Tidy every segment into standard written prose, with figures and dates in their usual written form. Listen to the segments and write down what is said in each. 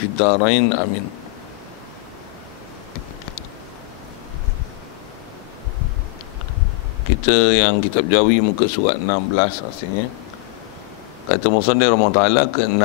fid darain, amin. Kita yang kitab Jawi muka surat 16 rasanya. Kata musannif rahimahullah ke-6,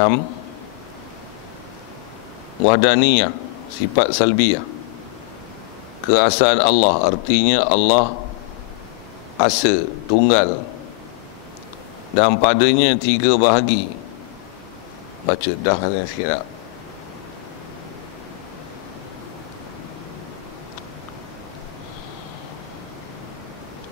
wahdaniyah, sifat salbiyah, keasaan Allah, artinya Allah asa, tunggal, dan padanya 3 bahagi. Baca dah katanya sikit tak?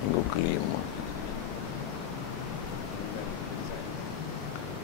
Minggu kelima.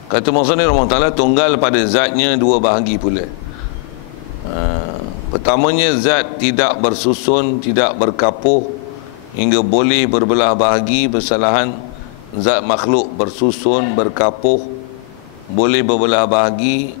Kata musannif rahimahullah, tunggal pada zatnya 2 bahagi pula. Pertamanya, zat tidak bersusun, tidak berkapuh hingga boleh berbelah bahagi bersalahan. Zat makhluk bersusun, berkapuh, boleh berbelah bahagi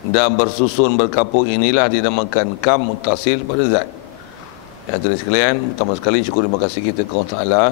dan bersusun, berkapuh. Inilah dinamakan kam muttasil pada zat. Yang tulis sekalian, pertama sekali syukur terima kasih kita kepada Allah Ta'ala.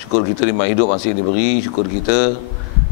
Syukur kita lima hidup masih diberi. Syukur kita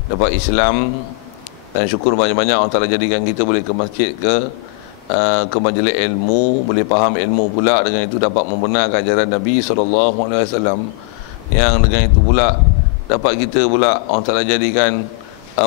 dapat Islam. Dan syukur banyak-banyak Allah Ta'ala jadikan kita boleh ke masjid, ke majlis ilmu, boleh faham ilmu pula. Dengan itu dapat membenarkan ajaran Nabi SAW. Yang dengan itu pula dapat kita pula Allah Ta'ala jadikan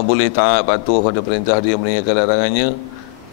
boleh taat patuh pada perintah dia, meninggalkan larangannya.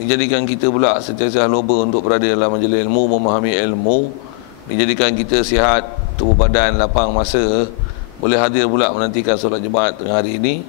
Dijadikan kita pula sentiasa loba untuk berada dalam majlis ilmu, memahami ilmu. Dijadikan kita sihat, tubuh badan, lapang masa, boleh hadir pula menantikan solat Jumaat tengah hari ini.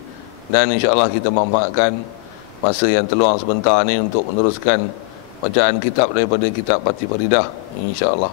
Dan insya-Allah kita manfaatkan masa yang terluang sebentar ni untuk meneruskan bacaan kitab daripada kitab Fatih Faridah, insya-Allah.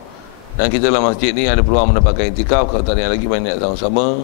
Dan kita dalam masjid ni ada peluang mendapatkan iktikaf. Kalau tak ada lagi banyak sama-sama.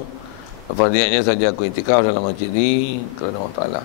Lepas niatnya saja aku iktikaf dalam masjid ni kerana Allah Ta'ala.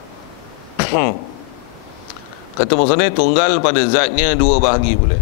Kata musannif, tunggal pada zatnya 2 bahagi pula.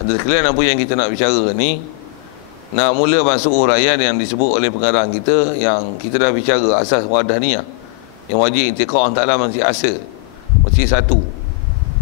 Ada sekalian apa yang kita nak bicara ni, nak mula masuk uraian yang disebut oleh pengarang kita, yang kita dah bicara asas wahdaniyah, yang wajib intiqah Allah Ta'ala mesti asa, mesti satu.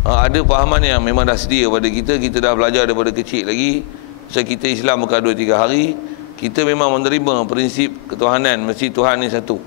Ada fahaman yang memang dah sedia pada kita. Kita dah belajar daripada kecil lagi. So kita Islam bukan 2-3 hari. Kita memang menerima prinsip ketuhanan, mesti Tuhan ni satu.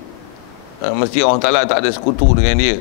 Mesti Allah Ta'ala tak ada sekutu dengan dia.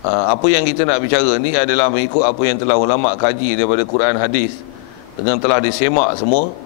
Apa yang kita nak bicara ni adalah mengikut apa yang telah ulama kaji daripada Quran hadis, dengan telah disemak semua.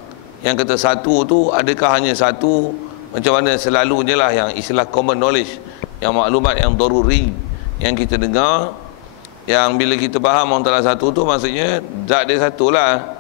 Yang kata satu tu, adakah hanya satu macam mana selalunya lah yang istilah common knowledge, yang maklumat yang daruri yang kita dengar, yang bila kita faham Allah Ta'ala satu tu maksudnya zat dia satu lah.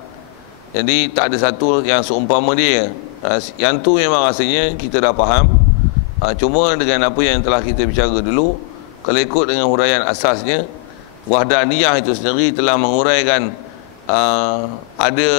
Jadi tak ada satu yang seumpama dia. Yang tu memang rasanya kita dah faham. Cuma dengan apa yang telah kita bicara dulu, kalau ikut dengan huraian asasnya, wahdaniyah itu sendiri telah menguraikan ada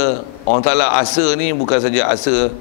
Allah Ta'ala asa ni bukan saja asa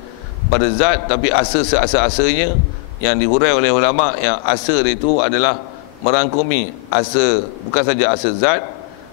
pada zat, tapi asa seasa-asanya yang dihurai oleh ulama. Yang asa itu adalah merangkumi asa, bukan saja asa zat,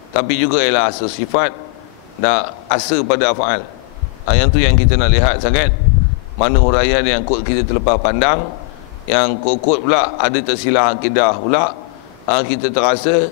tapi juga ialah asa sifat dan asa pada af'al. Yang tu yang kita nak lihat sangat. Mana huraian yang kot kita terlepas pandang, yang kot pula ada tersilah akidah pula. Kita terasa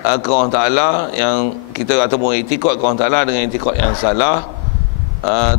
ke Allah Ta'ala yang kita ataupun itikad ke Allah Ta'ala dengan itikad yang salah.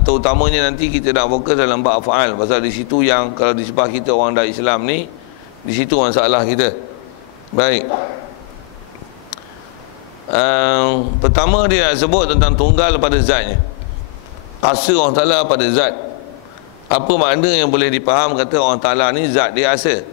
Terutamanya nanti kita nak fokus dalam bab af'al. Pasal di situ yang kalau di sebelah kita orang dah Islam ni, di situ masalah kita. Baik. Pertama dia nak sebut tentang tunggal pada zatnya. Asa Allah Ta'ala pada zat. Apa makna yang boleh dipaham kata Allah Ta'ala ni zat dia asa?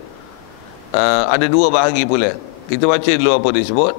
Ada 2 bahagi pula. Kita baca dulu apa disebut.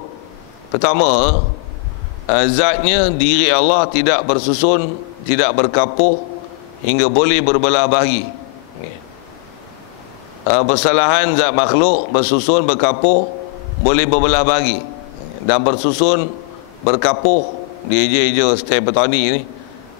Pertama, zatnya diri Allah tidak bersusun, tidak berkapuh hingga boleh berbelah bahagi. Bersalahan zat makhluk bersusun, berkapuh, boleh berbelah bahagi. Dan bersusun, berkapuh, dia setiap petani ni.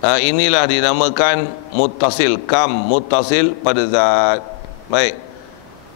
Inilah dinamakan muttasil, kam muttasil pada zat. Baik.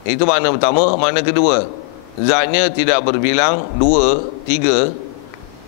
Itu makna pertama. Makna kedua, zatnya tidak berbilang 2, 3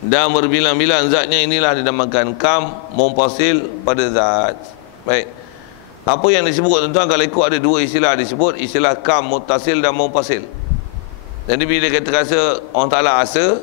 dan berbilang-bilang zatnya. Inilah dinamakan kam muttasil pada zat. Baik. Apa yang disebut tuan-tuan, kalau ikut ada 2 istilah disebut, istilah kam muttasil dan muttasil. Jadi bila kita rasa Allah Ta'ala asa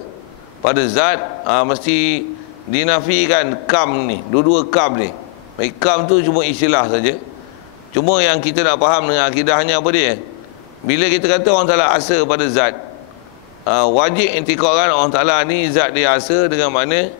pada zat, mesti dinafikan kam ni, dua-dua kam ni. Baik, kam tu cuma istilah saja. Cuma yang kita nak faham dengan akidahnya apa dia? Bila kita kata Allah Ta'ala asa pada zat, wajib intikadkan Allah Ta'ala ni zat dia asa, dengan makna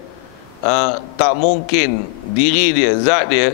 tak mungkin diri dia, zat dia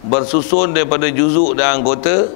bersusun daripada juzuk dan anggota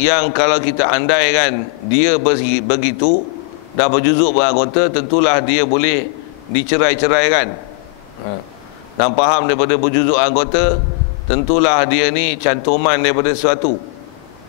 yang kalau kita andaikan dia begitu dah berjuzuk beranggota, tentulah dia boleh dicerai-ceraikan. Dan faham daripada berjuzuk anggota, tentulah dia ni cantuman daripada sesuatu.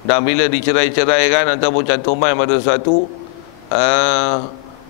Dan bila dicerai-ceraikan ataupun cantuman pada sesuatu,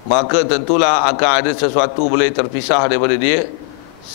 maka tentulah akan ada sesuatu boleh terpisah daripada dia,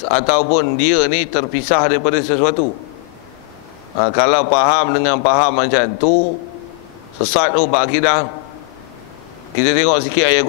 ataupun dia ni terpisah daripada sesuatu. Kalau faham dengan faham macam tu, sesat tu berakidah. Kita tengok sikit ayat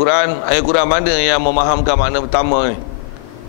Quran mana yang memahamkan makna pertama ni,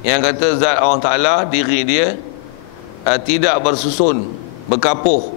yang kata zat Allah Ta'ala, diri dia tidak bersusun, berkapuh,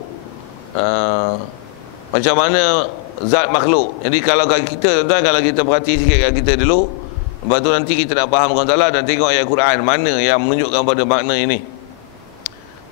macam mana zat makhluk. Jadi kalau kita, tuan-tuan, kalau kita perhati sikit kat kita dulu, lepas tu nanti kita nak faham Allah Ta'ala dan tengok ayat Quran mana yang menunjukkan pada makna ini.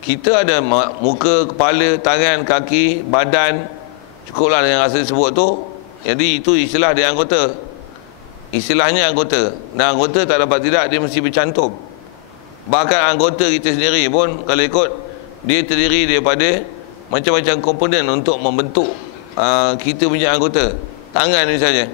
Kita ada muka, kepala, tangan, kaki, badan, cukuplah yang rasa disebut tu. Jadi itu istilah dia anggota. Istilahnya anggota. Dan anggota tak dapat tidak, dia mesti bercantum. Bahkan anggota kita sendiri pun kalau ikut, dia terdiri daripada macam-macam komponen untuk membentuk kita punya anggota. Tangan misalnya,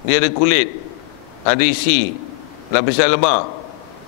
dia ada kulit, ada isi, lapisan lemak,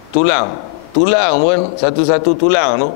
tulang pun satu-satu tulang tu,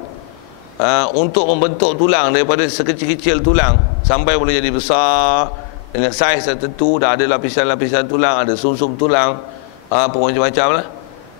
untuk membentuk tulang daripada sekecil-kecil tulang sampai boleh jadi besar dengan saiz tertentu. Dah ada lapisan-lapisan tulang, ada sumsum tulang, apa macam-macam lah.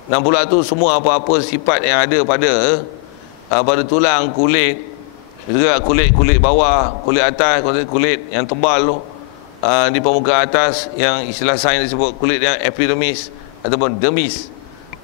Dan pula tu semua apa-apa sifat yang ada pada tulang, kulit, juga kulit bawah, kulit atas, kulit yang tebal tu, di permukaan atas, yang istilah sains disebut kulit yang epidermis ataupun dermis,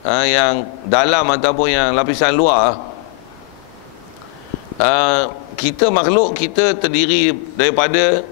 yang dalam ataupun yang lapisan luar. Kita makhluk, kita terdiri daripada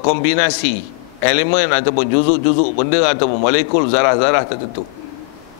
kombinasi elemen ataupun juzuk-juzuk benda ataupun molekul zarah-zarah tertentu.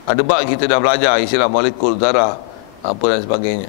Ada bab kita dah belajar istilah molekul zarah apa dan sebagainya.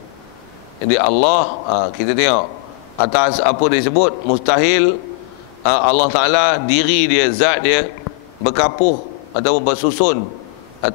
Jadi Allah, kita tengok atas apa dia sebut, mustahil Allah Ta'ala diri dia, zat dia berkapuh ataupun bersusun,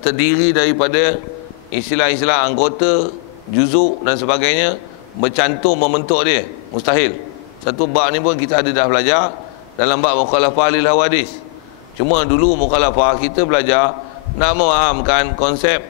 terdiri daripada istilah-istilah anggota, juzuk dan sebagainya, bercantum membentuk dia. Mustahil. Satu bab ni pun kita ada dah belajar dalam bab mukhalafah lil hawadis. Cuma dulu mukhalafah kita belajar nak memahamkan konsep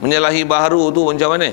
menyalahi baharu tu macam mana.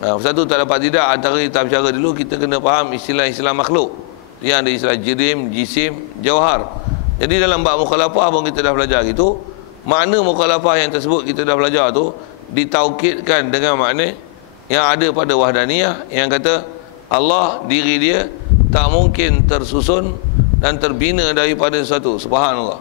Satu tak dapat tidak, antara kita bicara dulu kita kena faham istilah-istilah makhluk yang ada istilah jirim, jisim, jauhar. Jadi dalam bab mukhalafah pun kita dah belajar gitu. Makna mukhalafah yang tersebut kita dah belajar tu ditaukidkan dengan makna yang ada pada wahdaniyah, yang kata Allah diri dia tak mungkin tersusun dan terbina daripada sesuatu. Subhanallah.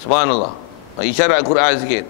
Subhanallah. Isyarat Quran sikit.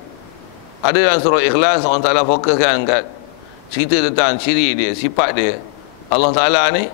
Ada dalam surah Ikhlas, Allah Ta'ala fokuskan kat cerita tentang ciri dia, sifat dia. Allah Ta'ala ni,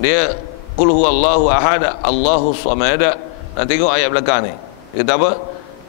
dia Qul huwallahu ahad, Allahu samad. Nak tengok ayat belakang ni. Dia kata apa?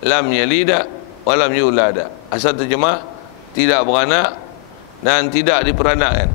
Lam yalida wa lam yulada. Asal terjemah, tidak beranak dan tidak diperanakkan.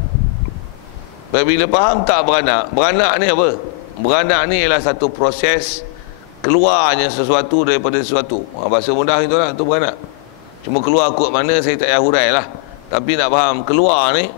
Bila faham tak beranak? Beranak ni apa? Beranak ni ialah satu proses keluarnya sesuatu daripada sesuatu. Bahasa mudah itulah, itu beranak. Cuma keluar kot mana saya tak payah hurai lah. Tapi nak faham keluar ni,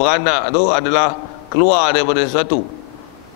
beranak tu adalah keluar daripada sesuatu.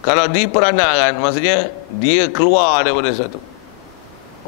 Kalau diperanakkan, maksudnya dia keluar daripada sesuatu.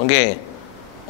Okey.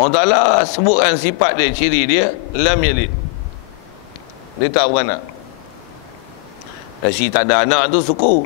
Allah Ta'ala sebutkan sifat dia, ciri dia, lam yalid. Dia tak beranak. Si tak ada anak tu suku.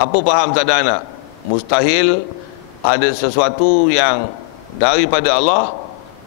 Apa faham tak ada anak? Mustahil ada sesuatu yang daripada Allah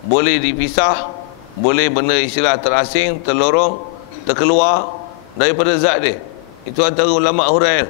boleh dipisah, boleh benda istilah terasing, terlorong, terkeluar daripada zat dia. Itu antara ulama hurai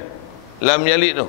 lam yalid tu.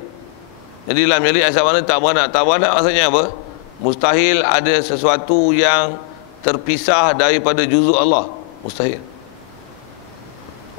Jadi lam yalid asal mana tak beranak. Tak beranak maksudnya apa? Mustahil ada sesuatu yang terpisah daripada juzuk Allah. Mustahil.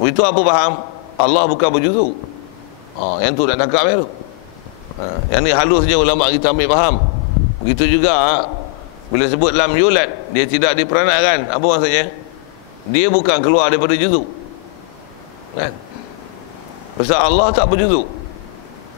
Itu apa faham? Allah bukan berjuzuk. Yang tu nak tangkap tu. Yang ni halusnya ulama kita ambil faham. Begitu juga bila sebut lam yulad, dia tidak diperanakkan. Apa maksudnya? Dia bukan keluar daripada juzuk. Kan? Pasal Allah tak berjuzuk.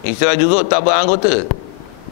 Istilah juzuk tak beranggota.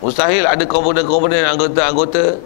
Mustahil ada komponen-komponen anggota-anggota,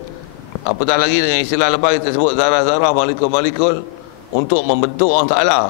apatah lagi dengan istilah lepas kita sebut zarah-zarah, molekul-molekul untuk membentuk Allah Ta'ala.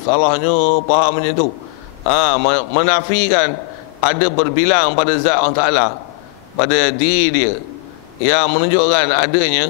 Salahnya faham macam tu. Menafikan ada berbilang pada zat Allah Ta'ala, pada diri dia, yang menunjukkan adanya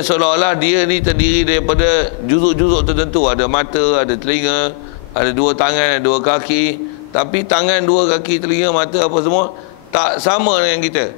seolah-olah dia ni terdiri daripada juzuk-juzuk tertentu. Ada mata, ada telinga, ada dua tangan, ada dua kaki. Tapi tangan, dua kaki, telinga, mata apa semua tak sama dengan kita.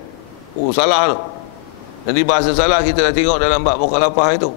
Salah tu. Jadi bahasa salah kita dah tengok dalam bab mukhalafah itu.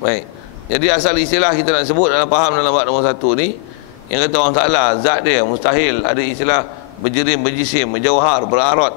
Baik. Jadi asal istilah kita nak sebut dalam faham dalam bab nombor 1 ni, yang kata Allah Ta'ala zat dia mustahil, ada istilah berjerim, berjisim, berjauhar, berarad.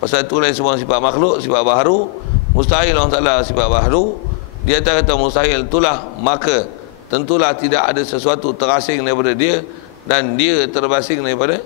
Pasal itu lain semua sifat makhluk, sifat baharu. Mustahil Allah Ta'ala sifat baharu. Dia kata mustahil, itulah maka tentulah tidak ada sesuatu terasing daripada dia, dan dia terbasing daripada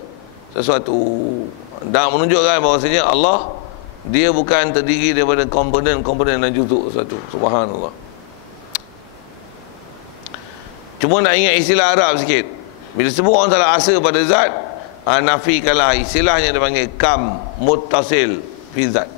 sesuatu. Dan menunjukkan bahawasanya Allah, dia bukan terdiri daripada komponen-komponen dan juzuk sesuatu. Subhanallah. Cuma nak ingat istilah Arab sikit. Bila sebut Allah Ta'ala asa pada zat, nafikanlah istilahnya dipanggil kam muttasil fi zat.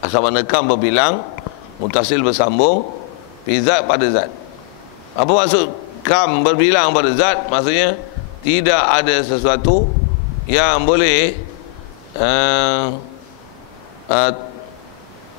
Asal makna kam berbilang, muttasil bersambung, fi zat pada zat. Apa maksud kam berbilang pada zat? Maksudnya tidak ada sesuatu yang boleh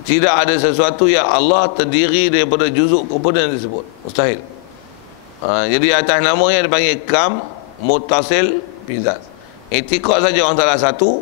tidak ada sesuatu yang Allah terdiri daripada juzuk komponen tersebut. Mustahil. Jadi atas namanya dipanggil kam muttasil fi zat. I'tiqad saja Allah Ta'ala satu,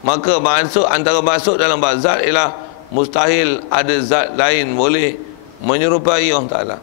maka antara maksud dalam bab zat ialah mustahil ada zat lain boleh menyerupai Allah Ta'ala.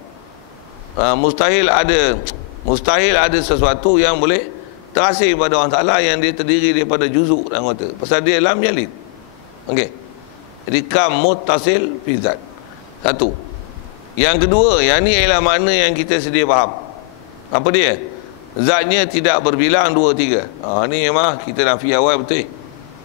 Mustahil ada sesuatu yang boleh terasing pada Allah Ta'ala yang dia terdiri daripada juzuk dan anggota. Pasal dia lam yalid. Okey. Jadi kam muttasil fi zat. Satu. Yang kedua, yang ni ialah makna yang kita sedia faham. Apa dia? Zatnya tidak berbilang 2, 3. Ni memang kita nafi awal betul.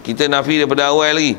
Kita nafi daripada awal lagi.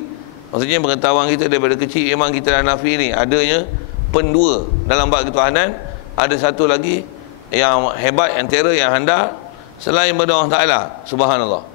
Maksudnya pengetahuan kita daripada kecil memang kita dah nafi ni. Adanya pendua dalam bab ketuhanan. Ada satu lagi yang hebat, yang terror, yang handal selain pada Allah Ta'ala. Subhanallah.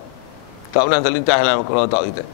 Tak pernah terlintas dalam kepala otak kita.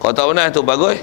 Kalau tak pernah itu bagus.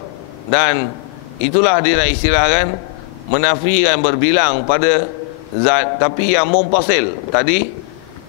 Dan itulah dia nak istilahkan menafikan berbilang pada zat, tapi yang mumpasil. Tadi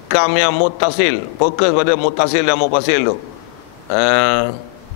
kam yang muttasil, fokus pada muttasil dan mumpasil tu.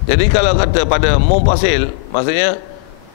Jadi kalau kata pada mumpasil, maksudnya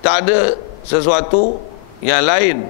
tak ada sesuatu yang lain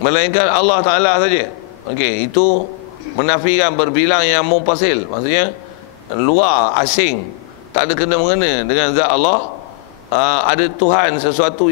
melainkan Allah Ta'ala saja. Okey, itu menafikan berbilang yang mumpasil. Maksudnya luar, asing, tak ada kena-mengena dengan zat Allah. Ada Tuhan, sesuatu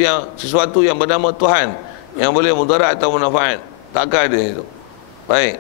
yang bernama Tuhan yang boleh mudarat atau manfaat. Takkan ada itu. Baik.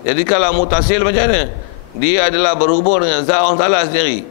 Jadi kalau mutasil macam mana? Dia adalah berhubung dengan zat Allah Ta'ala sendiri.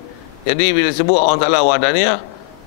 Jadi bila sebut Allah Ta'ala wahdaniyah,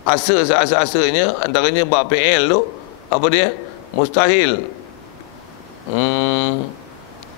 asa-asanya antaranya bab PL tu, apa dia? Mustahil.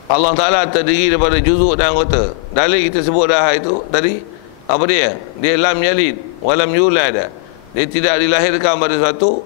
Allah Ta'ala terdiri daripada juzuk dan anggota. Dalil kita sebut dah itu tadi. Apa dia? Dia lam yalid walam yulad. Dia tidak dilahirkan pada sesuatu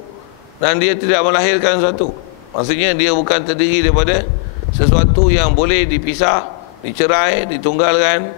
dan dia tidak melahirkan sesuatu. Maksudnya dia bukan terdiri daripada sesuatu yang boleh dipisah, dicerai, ditunggalkan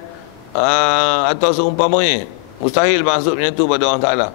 atau seumpamanya. Mustahil maksudnya tu pada Allah Ta'ala.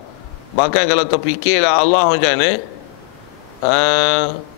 Bahkan kalau terfikirlah Allah macam ni,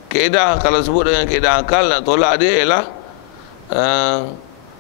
kaedah, kalau sebut dengan kaedah akal, nak tolak dia ialah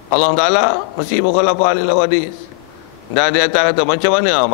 Allah Ta'ala mesti mukhalafah lil hadis. Dan di atas kata macam mana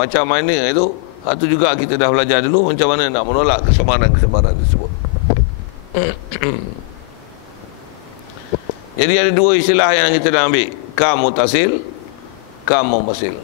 itu, itu juga kita dah belajar dulu macam mana nak menolak kesamaran tersebut. Jadi ada dua istilah yang kita dah ambil, kam muttasil, kam mumpasil.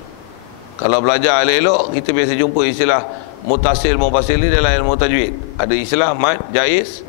Kalau belajar elok, kita biasa jumpa istilah muttasil, mumpasil ni dalam ilmu tajwid. Ada istilah mad jaiz,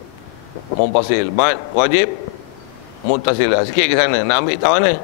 mumpasil, mad wajib, muttasil. Sikit ke sana, nak ambil tahu mana?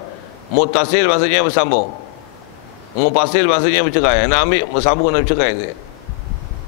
Muttasil maksudnya bersambung. Mumpasil maksudnya bercerai. Nak ambil bersambung dan bercerai saja.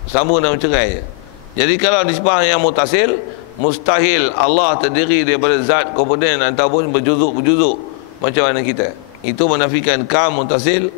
Sambung dan bercerai saja. Jadi kalau nisbah yang muttasil, mustahil Allah terdiri daripada zat, komponen ataupun berjuzuk macam mana kita. Itu menafikan kam muttasil,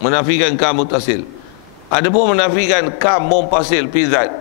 menafikan kam muttasil. Adapun menafikan kam mumpasil fi zat.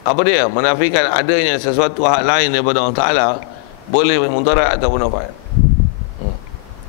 Apa dia? Menafikan adanya sesuatu hak lain daripada Allah Ta'ala boleh mudarat ataupun manfaat.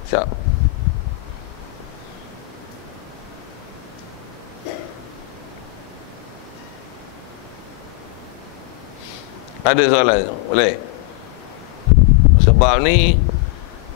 Siap. Ada soalan? Boleh? Sebab ni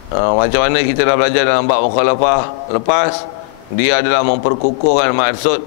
macam mana kita dah belajar dalam bab mukhalafah lepas, dia adalah memperkukuhkan maksud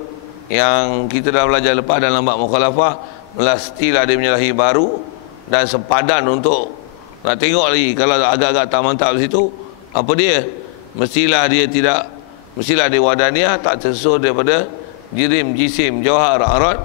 yang kita dah belajar lepas dalam bab mukhalafah, mestilah dia menyalahi baru dan sepadan untuk nak tengok lagi. Kalau agak-agak tak mantap di situ, apa dia? Mestilah dia wadaniyah, tak tersusun daripada jirim, jisim, jawhar, arad,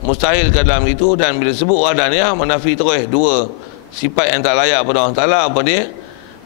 mustahil ke dalam itu. Dan bila sebut wadaniyah, menafi terus dua sifat yang tak layak pada Allah Ta'ala. Apa dia?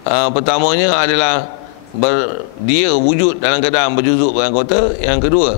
Pertamanya adalah dia wujud dalam keadaan berjuzuk beranggota. Yang kedua,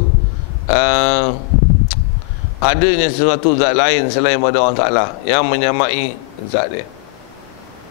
adanya sesuatu zat lain selain pada Allah Ta'ala yang menyamai zat dia.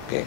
Okay.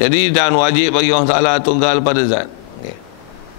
Jadi dan wajib bagi Allah Ta'ala tunggal pada zat. Okay.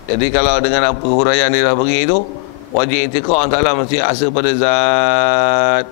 Jadi kalau dengan apa huraian dia dah beri itu, wajib i'tiqad Allah Ta'ala mesti asal pada zat,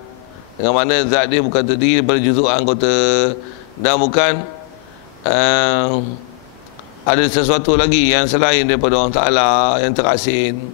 dengan mana zat dia bukan terdiri daripada juzuk anggota dan bukan ada sesuatu lagi yang selain daripada Allah Ta'ala yang terasin.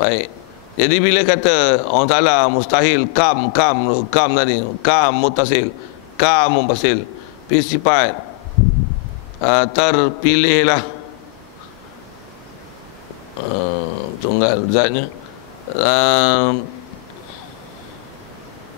Baik. Jadi bila kata Allah Ta'ala mustahil, kam tadi, kam mutasil, kam mumpasil, sifat terpilihlah tunggal zatnya,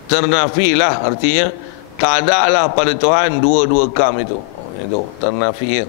ternafilah, artinya tak ada lah pada Tuhan dua-dua kam itu. Itu ternafi.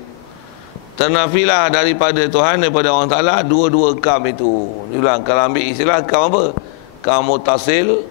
Ternafilah daripada Tuhan, daripada Allah Ta'ala dua-dua kam itu. Ulang, kalau ambil istilah kam apa? Kam mutasil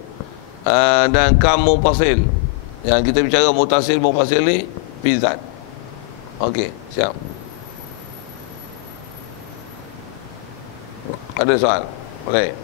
dan kam mumpasil. Yang kita bicara mutasil, mumpasil ni pizat. Okey, siap. Ada soal? Boleh.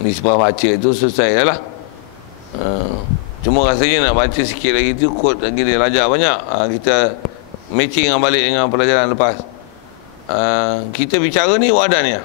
Ni sebab baca itu selesai dah lah. Cuma rasanya nak baca sikit lagi tu kod lagi dia rajak banyak. Kita matching balik dengan pelajaran lepas. Kita bicara ni wadaniyah.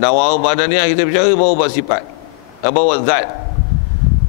Dan wadaniyah kita bicara bawa bab sifat, bawa zat.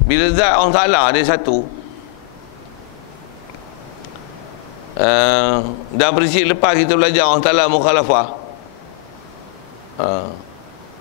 Bila zat Allah Ta'ala dia satu, dan prinsip lepas kita belajar Allah Ta'ala mukhalafah,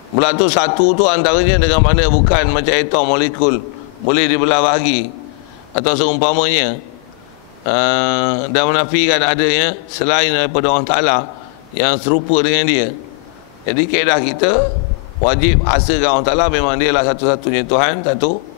mula tu satu tu antaranya dengan mana bukan macam atom molekul boleh dibelah bahagi atau seumpamanya, dan menafikan adanya selain daripada Allah Ta'ala yang serupa dengan dia. Jadi kaedah kita wajib asalkan Allah Ta'ala memang dia lah satu-satunya Tuhan, satu,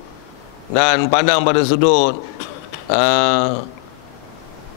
dan pandang pada sudut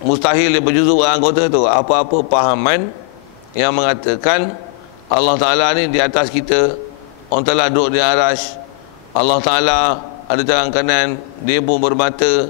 mustahil dia berjuzuk anggota tu. Apa-apa pahaman yang mengatakan Allah Ta'ala ni di atas kita, Allah Ta'ala duduk di arash, Allah Ta'ala ada tangan kanan, dia pun bermata,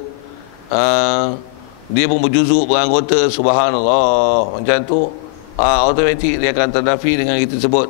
dia pun berjuzuk beranggota, subhanallah, macam tu, automatik dia akan ternafi dengan kita sebut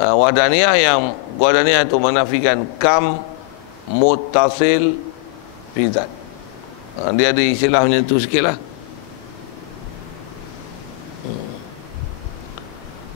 wadaniyah. Yang wadaniyah tu menafikan kam mutasil fizat. Dia ada istilah macam tu sikit lah.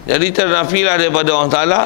Jadi ternafilah daripada Allah Ta'ala,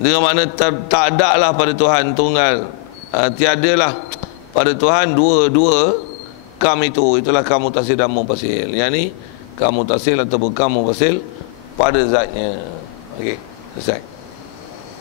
dengan makna tak ada lah pada Tuhan tunggal, tiadalah pada Tuhan dua kam itu. Itulah kam mutasil dan mumpasil. Yang ni kam mutasil ataupun kam mumpasil pada zatnya. Okey, selesai.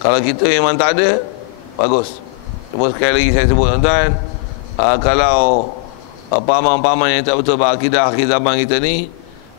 Kalau kita memang tak ada, bagus. Cuma sekali lagi saya sebut tuan-tuan, kalau pahaman-pahaman yang tak betul akidah akhir zaman kita ni,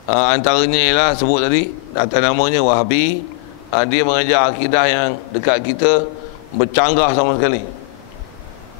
antaranya ialah sebut tadi, atas namanya Wahabi. Dia mengajar akidah yang dekat kita bercanggah sama sekali,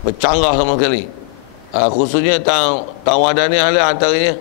bercanggah sama sekali, khususnya tentang wadaniyah lah antaranya.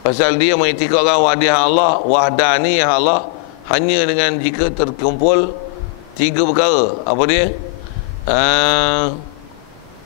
Pasal dia mengiktikadkan wahdaniyah Allah hanya dengan jika terkumpul tiga perkara. Apa dia?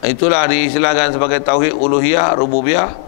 Itulah diistilahkan sebagai tauhid uluhiyah, rububiyah,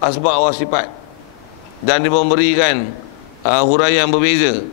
asma' wa sifat. Dan dia memberikan huraian berbeza.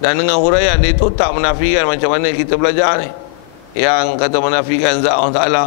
Dan dengan huraian dia itu tak menafikan macam mana kita belajar ni, yang kata menafikan zat Allah Ta'ala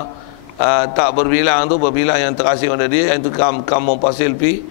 tak berbilang tu, berbilang yang terasing pada dia, yang tu kam mufasil fi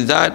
zat.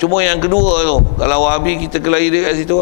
Cuma yang kedua tu, kalau Wahabi kita kelahi dia kat situ.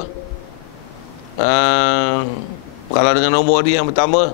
Kalau dengan nombor dia yang pertama,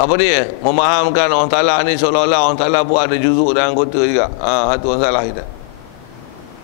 apa dia? Memahamkan Allah Ta'ala ni seolah-olah Allah Ta'ala pun ada juzuk dan anggota juga. Itu masalah kita.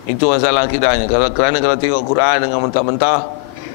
Itu masalah akidahnya. Kerana kalau tengok Quran dengan mentah-mentah,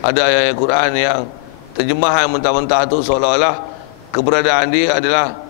ada ayat Quran yang terjemahan mentah-mentah tu seolah-olah keberadaan dia adalah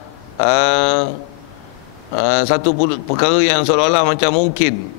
satu perkara yang seolah-olah macam mungkin.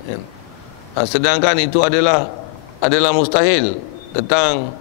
Sedangkan itu adalah mustahil. Tentang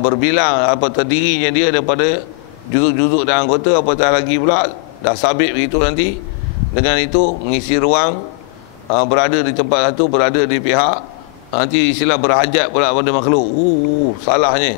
berbilang apa terdirinya dia daripada juzuk-juzuk dan anggota, apatah lagi pula dah sabit begitu nanti. Dengan itu mengisi ruang, berada di tempat satu, berada di pihak, nanti istilah berhajat pula pada makhluk. Salahnya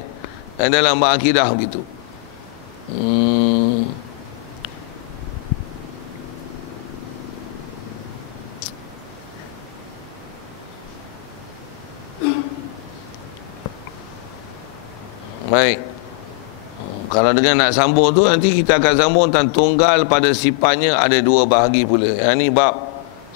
dalam akidah begitu. Baik. Kalau dengan nak sambung tu, nanti kita akan sambung tentang tunggal pada sifatnya ada dua bahagi pula. Yang ni bab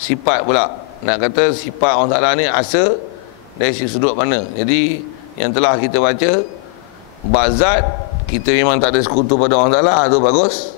sifat pula. Nak kata sifat Allah Ta'ala ni asal dari sudut mana. Jadi yang telah kita baca, bab zat kita memang tak ada sekutu pada Allah Ta'ala, tu bagus.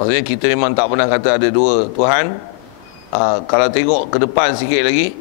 Maksudnya kita memang tak pernah kata ada dua Tuhan. Kalau tengok ke depan sikit lagi,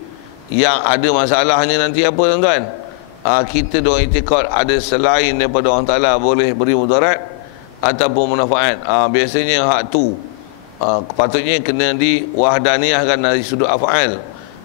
yang ada masalahnya nanti apa tuan-tuan? Kita doa itikad ada selain daripada Allah Ta'ala boleh beri mudarat ataupun manfaat. Biasanya hak tu patutnya kena diwahdaniyahkan dari sudut af'al.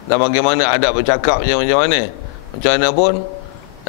Dan bagaimana adab bercakapnya macam mana. Macam mana pun,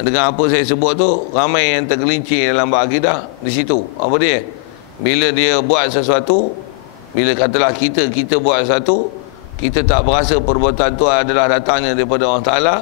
dengan apa saya sebut tu, ramai yang tergelincir dalam bab akidah di situ. Apa dia? Bila dia buat sesuatu, bila katalah kita buat sesuatu, kita tak berasa perbuatan tu adalah datangnya daripada Allah Ta'ala,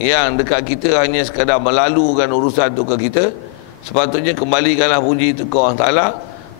yang dekat kita hanya sekadar melalukan urusan tu ke kita, sepatutnya kembalikanlah puji itu ke Allah Ta'ala.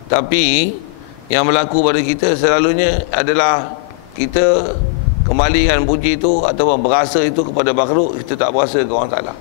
Tapi yang berlaku pada kita selalunya adalah kita kembalikan puji itu ataupun berasa itu kepada makhluk, kita tak berasa ke Allah Ta'ala.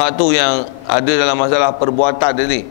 Hak tu yang ada dalam masalah perbuatan ni.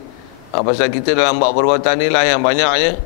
Pasal kita dalam bab perbuatan ni lah yang banyaknya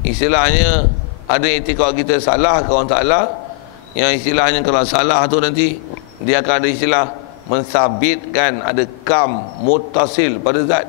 istilahnya ada etika kita salah ke Allah Ta'ala, yang istilahnya kalau salah tu nanti dia akan ada istilah mensabitkan ada kam mutasil pada zat.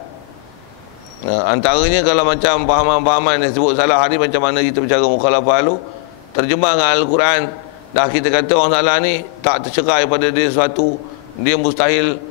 Antaranya kalau macam pahaman-pahaman yang sebut salah hari, macam mana kita bercara mukhalafah lu, terjemah dengan Al-Quran, dah kita kata Allah Ta'ala ni tak tercerai pada dia sesuatu, dia mustahil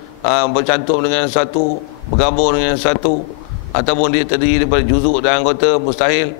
bercantum dengan sesuatu, bergabung dengan sesuatu, ataupun dia terdiri daripada juzuk dan anggota, mustahil.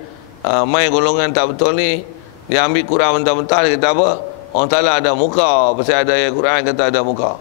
Main golongan tak betul ni, dia ambil Quran mentah-mentah, dia kata apa? Allah Ta'ala ada muka, pasal ada ayat Quran kata ada muka.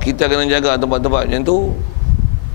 Kita kena jaga tempat-tempat macam tu.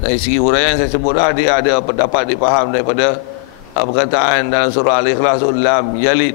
Dari segi huraian saya sebut dah, dia ada dapat dipaham daripada perkataan dalam surah Al-Ikhlas tu, lam yalid,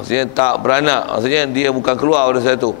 maksudnya tak beranak, maksudnya dia bukan keluar pada satu.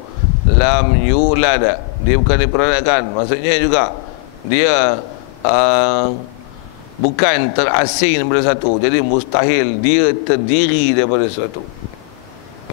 Lam yulad, dia bukan diperanakkan, maksudnya juga dia bukan terasing daripada satu, jadi mustahil dia terdiri daripada sesuatu.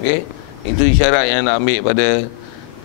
Okey, itu isyarat yang nak ambil pada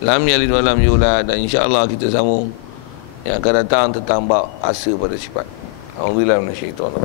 lam yalid wa lam yulad. Dan insya-Allah kita sambung yang akan datang tentang bab asa pada sifat. Alhamdulillah minasyaitanir.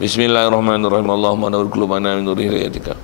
Bismillahirrahmanirrahim. Allahumma nawwir qulubana min nuri hidayatika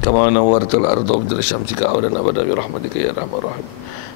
kama nawwartal arda bi syamsika wa lana abada bi rahmatika ya arhamar rahim.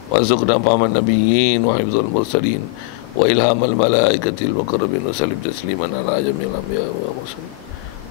Warzuqna fahaman nabiyyin wa hifdzal mursalin wa ilhamal malaikatil muqarrabin wa sallim tasliman ala jamil anbiya wa mursalin.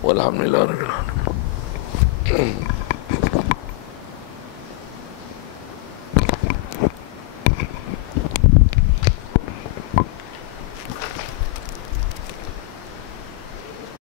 Walhamdulillah.